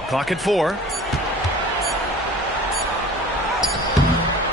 Clock at 4.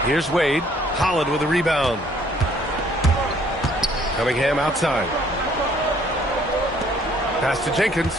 Here's Wade. Holland with a rebound. Cunningham outside. Pass to Jenkins.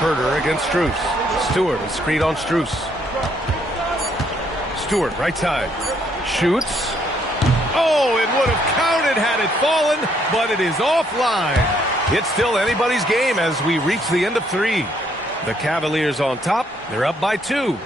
Herter against Strus. Stewart, a screen on Strus. Stewart, right side. Shoots. Oh, it would have counted had it fallen, but it is offline. It's still anybody's game as we reach the end of 3. The Cavaliers on top. They're up by 2.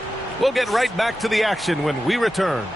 We'll get right back to the action when we return.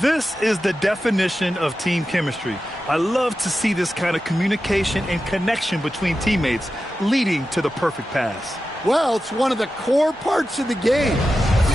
This is the definition of team chemistry. I love to see this kind of communication and connection between teammates leading to the perfect pass. Well, it's one of the core parts of the game.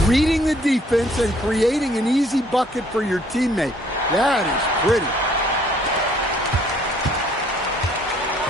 Reading the defense and creating an easy bucket for your teammate. That is pretty.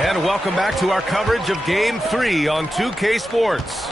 And welcome back to our coverage of Game 3 on 2K Sports.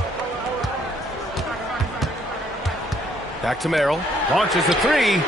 Back to Merrill. Launches the 3.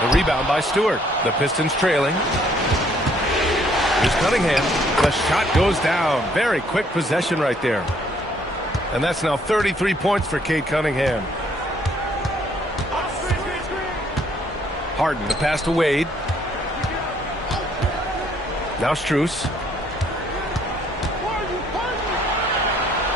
The rebound by Stewart. The Pistons trailing. Here's Cunningham. The shot goes down. Very quick possession right there. And that's now 33 points for Cade Cunningham. Harden, the pass to Wade. Now Strus.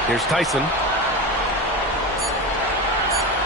Here's Tyson.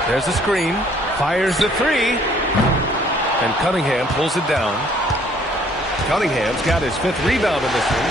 There's the screen. Fires the 3. And Cunningham pulls it down. Cunningham's got his 5th rebound in this one.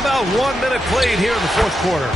About 1 minute played here in the fourth quarter.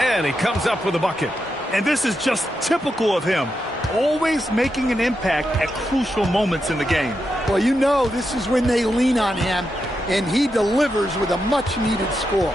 And he comes up with a bucket. And this is just typical of him. Always making an impact at crucial moments in the game. Well, you know this is when they lean on him, and he delivers with a much-needed score.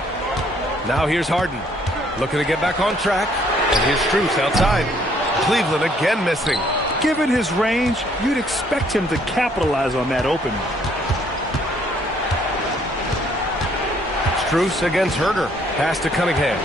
Now here's Harden. Looking to get back on track. And here's Strus outside. Cleveland again missing. Given his range, you'd expect him to capitalize on that opening. Strus against Herter. Pass to Cunningham.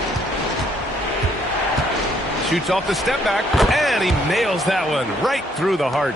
Shoots off the step back, and he nails that one right through the heart.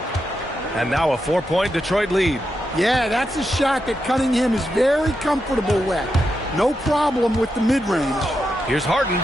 And now a 4-point Detroit lead. Yeah, that's a shot that Cunningham is very comfortable with. No problem with the mid-range. Here's Harden,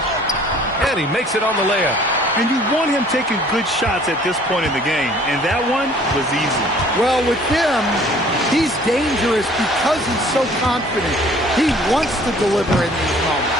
and he makes it on the layup. And you want him taking good shots at this point in the game, and that one was easy. Well, with him, he's dangerous because he's so confident. He wants to deliver in these moments.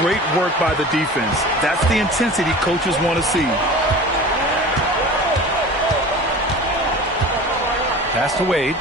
Great work by the defense. That's the intensity coaches want to see. Pass to Wade.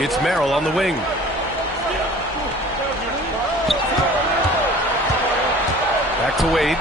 It's Merrill on the wing. Back to Wade.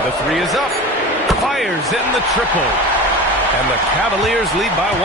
The 3 is up. Fires in the triple. And the Cavaliers lead by 1.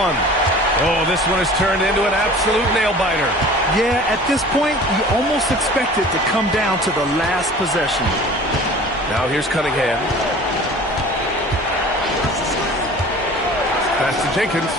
Oh, this one has turned into an absolute nail-biter. Yeah, at this point, you almost expect it to come down to the last possession. Now here's Cunningham. Pass to Jenkins.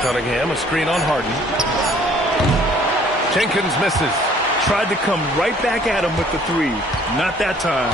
Cunningham, a screen on Harden. Jenkins misses. Tried to come right back at him with the 3. Not that time.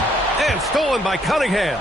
And stolen by Cunningham.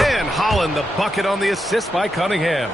And Holland the bucket on the assist by Cunningham.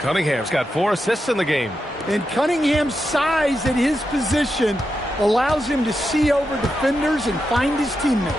Cunningham's got 4 assists in the game. And Cunningham's size at his position allows him to see over defenders and find his teammates.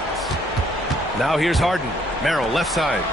Now here's Harden. Merrill, left side.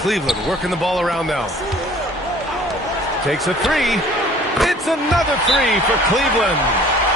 Cleveland working the ball around now. Takes a 3. It's another 3 for Cleveland.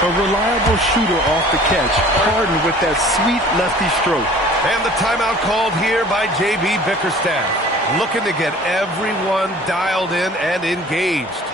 A reliable shooter off the catch. Harden with that sweet lefty stroke. And the timeout called here by J.B. Bickerstaff. Looking to get everyone dialed in and engaged.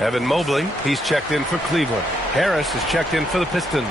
Evan Mobley, he's checked in for Cleveland. Harris is checked in for the Pistons.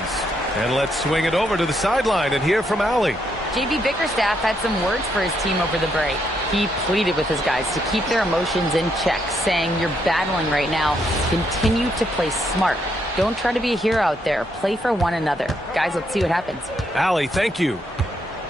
And let's swing it over to the sideline and hear from Allie. J.B. Bickerstaff had some words for his team over the break. He pleaded with his guys to keep their emotions in check, saying, "You're battling right now. Continue to play smart. Don't try to be a hero out there. Play for one another." Guys, let's see what happens. Allie, thank you.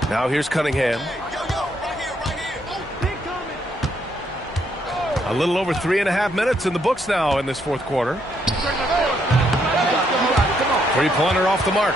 Now here's Cunningham. A little over 3.5 minutes in the books now in this fourth quarter. Three-pointer off the mark.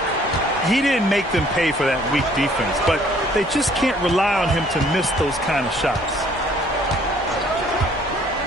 He didn't make them pay for that weak defense, but they just can't rely on him to miss those kind of shots.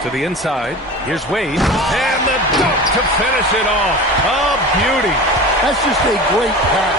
To the inside. Here's Wade. And the dunk to finish it off. A beauty. That's just a great pass.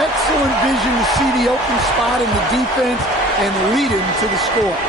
Excellent vision to see the open spot in the defense and lead him to the score.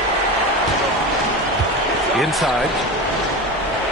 Inside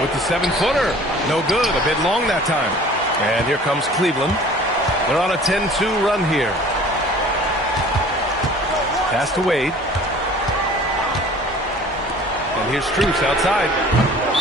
with the 7-footer. No good. A bit long that time. And here comes Cleveland. They're on a 10-2 run here. Pass to Wade. And here's Strus outside.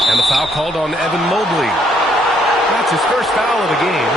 And the foul called on Evan Mobley. That's his first foul of the game.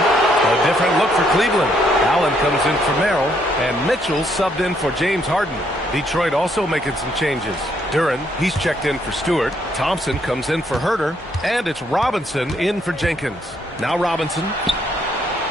A different look for Cleveland. Allen comes in for Merrill. And Mitchell subbed in for James Harden. Detroit also making some changes. Duren, he's checked in for Stewart. Thompson comes in for Herter. And it's Robinson in for Jenkins. Now Robinson.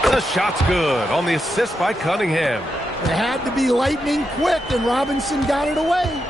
The shot's good on the assist by Cunningham. It had to be lightning quick, and Robinson got it away.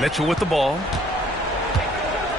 Mitchell with the ball.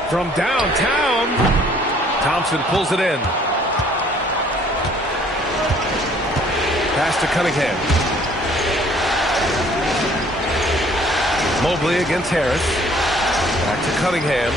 From downtown. Thompson pulls it in. Pass to Cunningham. Mobley against Harris. Back to Cunningham.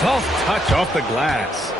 Soft touch off the glass.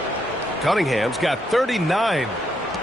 Cunningham's got 39.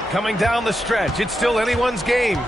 Coming down the stretch. It's still anyone's game.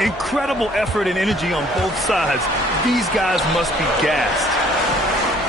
Incredible effort and energy on both sides. These guys must be gassed.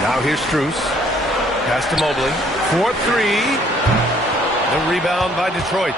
Now here's Strus. Pass to Mobley. 4-3. The rebound by Detroit.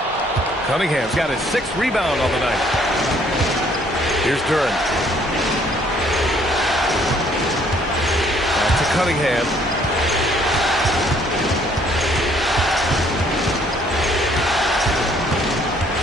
Cunningham's got his 6th rebound on the night. Here's Duren. Back to Cunningham.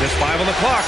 Just 5 on the clock.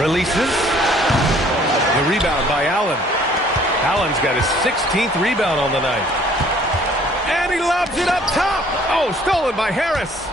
Releases. The rebound by Allen. Allen's got his 16th rebound on the night. And he lobs it up top. Oh, stolen by Harris.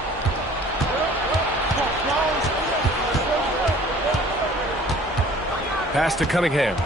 Pass to Cunningham.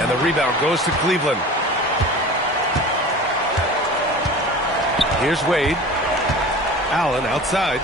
And the rebound goes to Cleveland. Here's Wade. Allen outside.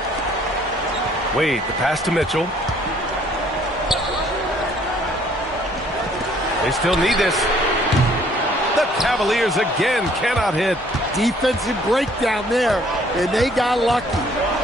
Wade, the pass to Mitchell. They still need this. The Cavaliers again cannot hit. Defensive breakdown there, and they got lucky.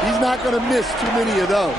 He's not going to miss too many of those.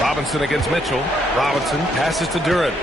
Robinson against Mitchell. Robinson passes to Duren.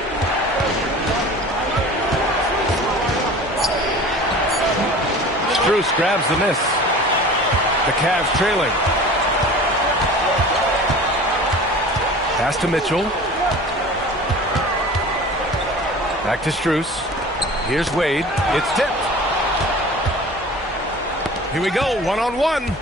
Strus grabs the miss. The Cavs trailing. Pass to Mitchell. Back to Strus. Here's Wade. It's tipped. Here we go, one-on-one.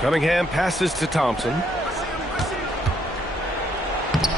Cunningham passes to Thompson.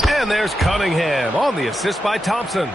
And there's Cunningham on the assist by Thompson.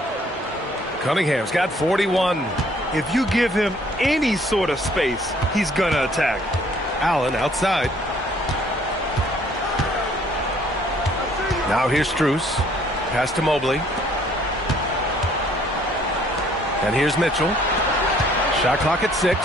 Cunningham's got 41. If you give him any sort of space, he's going to attack. Allen outside. Now here's Strus. Pass to Mobley. And here's Mitchell. Shot clock at 6.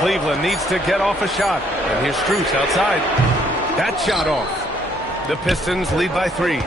Cleveland needs to get off a shot. And here's Strus outside. That shot off. The Pistons lead by 3.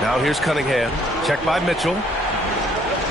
Now here's Cunningham. Checked by Mitchell.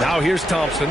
Now here's Thompson.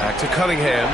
Back to Cunningham.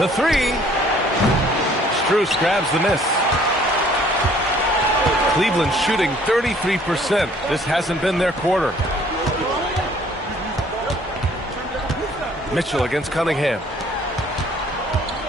The 3. Strus grabs the miss. Cleveland shooting 33%. This hasn't been their quarter. Mitchell against Cunningham.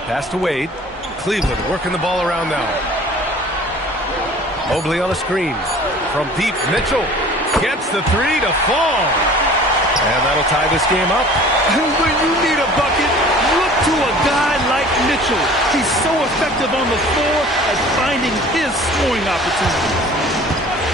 Pass to Wade. Cleveland working the ball around now. Mobley on a screen. From deep, Mitchell gets the 3 to fall. And that'll tie this game up. And when you need a bucket, look to a guy like Mitchell. He's so effective on the floor at finding his scoring opportunities.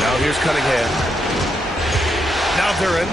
Now here's Cunningham. Now Duren.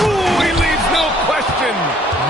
Ooh, he leaves no question.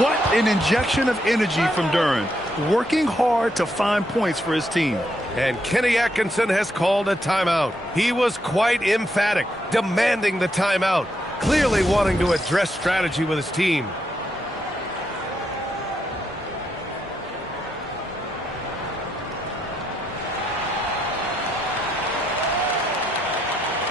What an injection of energy from Duren. Working hard to find points for his team. And Kenny Atkinson has called a timeout. He was quite emphatic, demanding the timeout, clearly wanting to address strategy with his team.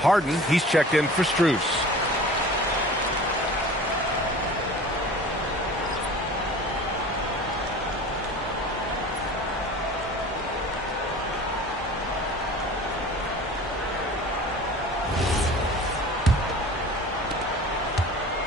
Harden, he's checked in for Strus.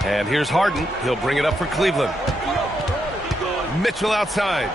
And here's Harden. He'll bring it up for Cleveland. Mitchell outside.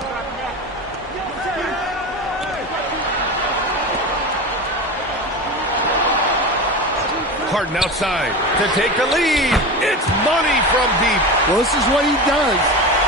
Harden outside to take the lead. It's money from deep. Well, this is what he does.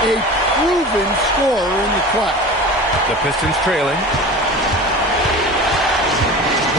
A proven scorer in the clutch. The Pistons trailing.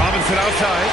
Robinson Gets it outside.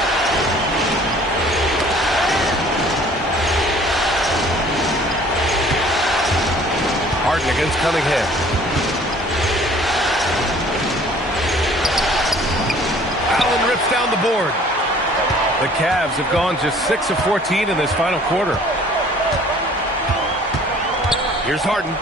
Harden against Cunningham. Allen rips down the board. The Cavs have gone just 6 of 14 in this final quarter. Here's Harden.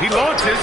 He launches.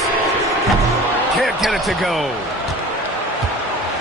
Can't get it to go.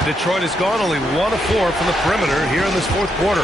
Detroit has gone only 1 of 4 from the perimeter here in this fourth quarter.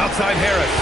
Outside Harris.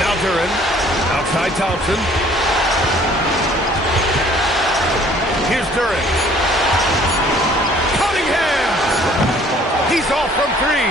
Now Duran. Outside Thompson. Here's Duran. Cunningham! He's off from 3.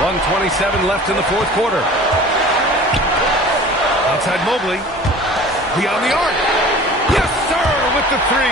1:27 left in the fourth quarter. Outside Mobley. Beyond the arc. Yes, sir, with the 3.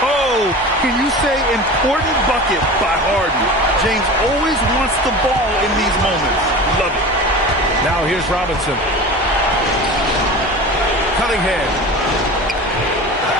Oh, can you say important bucket by Harden? James always wants the ball in these moments. Love it. Now here's Robinson. Cunningham.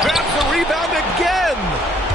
Grabs the rebound again.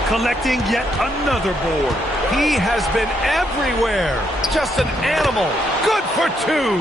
Collecting yet another board. He has been everywhere. Just an animal. Good for 2.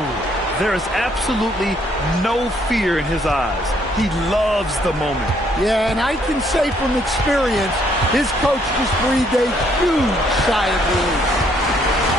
There is absolutely no fear in his eyes. He loves the moment. Yeah, and I can say from experience, his coach just breathed a huge sigh of relief.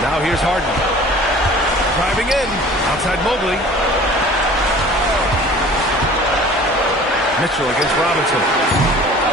Now here's Harden. Driving in. Outside Mobley. Mitchell against Robinson.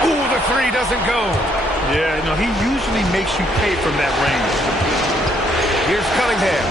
Ooh, the 3 doesn't go. Yeah, no, he usually makes you pay from that range. Here's Cunningham.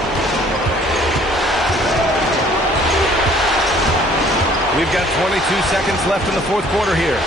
We've got 22 seconds left in the fourth quarter here.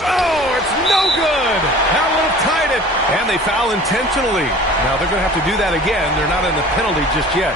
Oh, it's no good. That would have tied it. And they foul intentionally. Now they're going to have to do that again. They're not in the penalty just yet.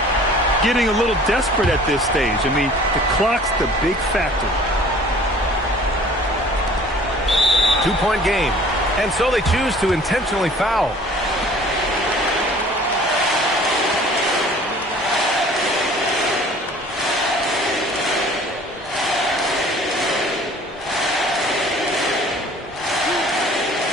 Getting a little desperate at this stage. I mean, the clock's the big factor. 2-point game. And so they choose to intentionally foul.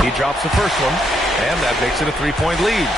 He drops the first one, and that makes it a 3-point lead.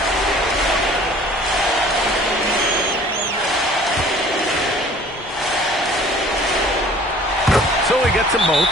So he gets them both,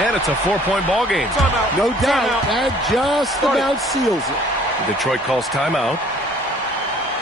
and it's a 4-point ball game. No doubt, that just about seals it. Detroit calls timeout.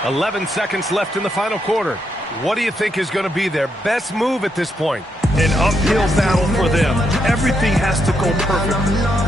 11 seconds left in the final quarter. What do you think is going to be their best move at this point? An uphill battle for them. Everything has to go perfect.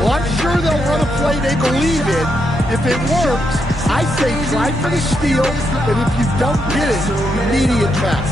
Well, I'm sure they'll run a play they believe in. If it works, I say try for the steal, and if you don't get it, immediate foul.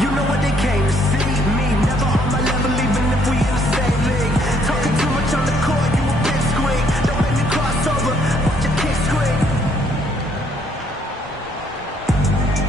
You know what they came to see? Me, never on my level, even if we in the same league. Talking too much on the court, you a big squeak. Don't make me cross over, watch your kick squeak.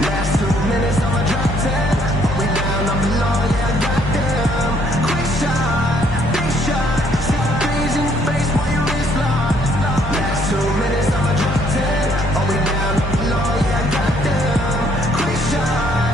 Last 2 minutes, I'ma drop 10. We down, I'm below, yeah, I got them. Quick shot, big shot. 6 threes in your face while your wrist locked. Last 2 minutes, I'ma drop 10. Oh, we down, I'm below, yeah, I got them. Quick shot.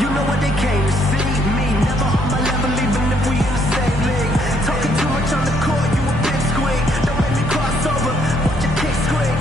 You know what they came to see? Me, never on my level, even if we in the same league. Talking too much on the court, you a big squeak. Don't make me cross over, watch your kick squeak.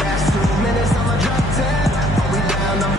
Last 2 minutes, I'ma drop 10. Are we down?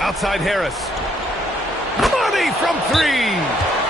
Outside Harris. Money from 3.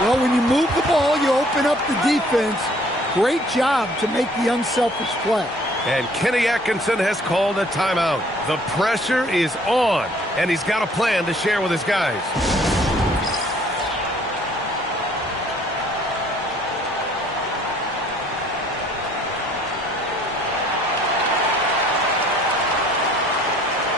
Well, when you move the ball, you open up the defense. Great job to make the unselfish play. And Kenny Atkinson has called a timeout. The pressure is on, and he's got a plan to share with his guys.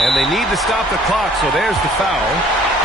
And they need to stop the clock, so there's the foul.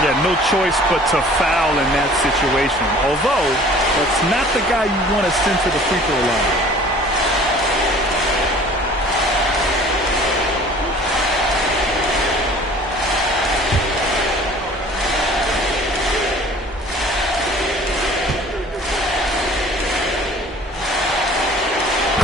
Yeah, no choice but to foul in that situation. Although, that's not the guy you want to send to the free throw line.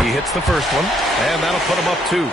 He hits the first one, and that'll put him up 2.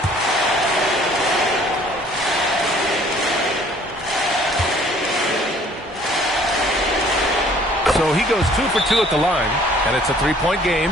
So he goes 2 for 2 at the line, and it's a 3-point game.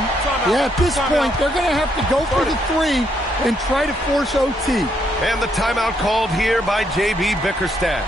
Yeah, at this point, they're going to have to go for the 3 and try to force OT. And the timeout called here by J.B. Bickerstaff.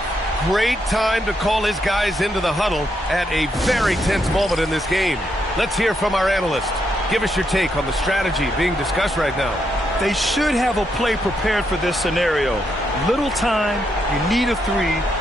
Great time to call his guys into the huddle at a very tense moment in this game. Let's hear from our analyst. Give us your take on the strategy being discussed right now. They should have a play prepared for this scenario. Little time, you need a 3.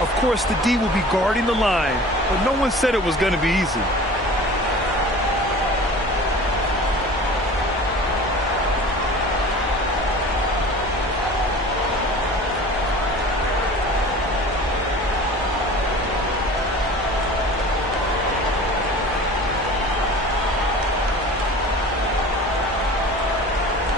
Of course, the D will be guarding the line, but no one said it was going to be easy.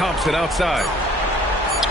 Thompson outside.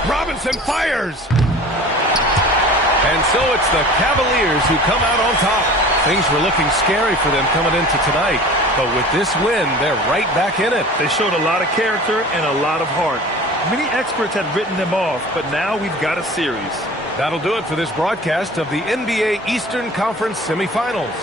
Robinson fires. And so it's the Cavaliers who come out on top. Things were looking scary for them coming into tonight. But with this win, they're right back in it. They showed a lot of character and a lot of heart. Many experts had written them off, but now we've got a series. That'll do it for this broadcast of the NBA Eastern Conference Semifinals.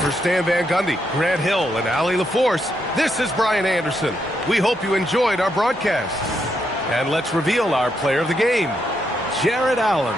For Stan Van Gundy, Grant Hill, and Allie LaForce, this is Brian Anderson. We hope you enjoyed our broadcast. And let's reveal our player of the game, Jared Allen.